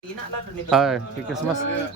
Ay, Christmas. Is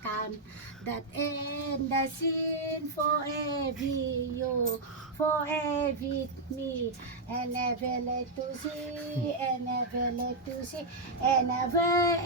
come that end the sin for every you, for every me, and never let to see, and never let to see, and never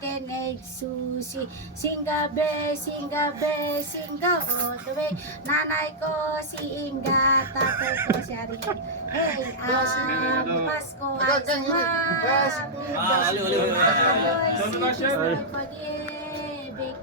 ten susi. Singa be, singa all the way. Nanay ko si Inga, tatay ko si Ariel. Hey, Pasko ay pag-ibig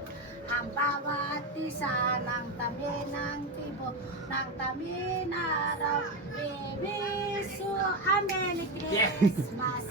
ang bawat isa ng tabi ng tibo ng tabi na araw. Bibiso a Merry Christmas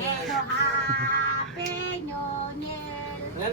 and a Happy New Year.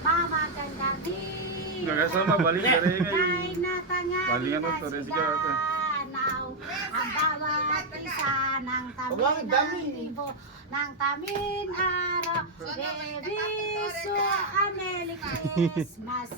Mama gandang hiyo Nagasama, balik na rin kay natangan Balingan na mo to, rin siya. siganaw ang bawat isa ng tabi ng tibo ng tamin araw. Bebiso a Merry Christmas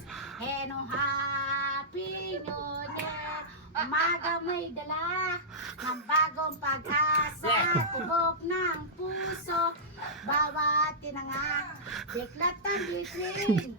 and a Happy New Year. Umaga may dala ng bagong pag-asa, tubok ng puso, bawat tinanga, biglat ang bitwin,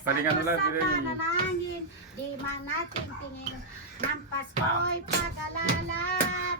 Palingan ulit, sa bilhin. pananangin, di man natin tingin, ng Pasko'y pag-alala,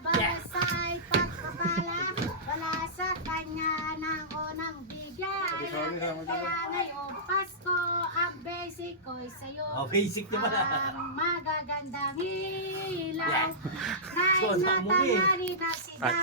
basa'y pagpapala, wala sa kanya ng unang bigay, kaya ngayong Pasko, ang basic ko'y sa'yo. Basic naman Ang magagandang ilaw na inatangali na sigaw.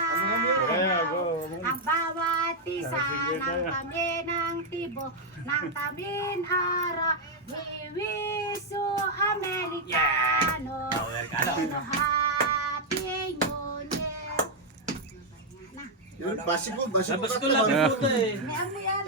Ang bawat isa ng tabi ng tibo ng tabing araw. We wish you Americano. Happy New Year. Basico Tapos ko lang yung puto eh. May amoy yan.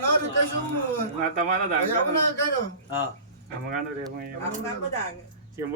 nari kayo mo. Natama na Kaya dagat. ako na gano. Ah. Ang mga ano rin, mga Ang dapat ang Siya mo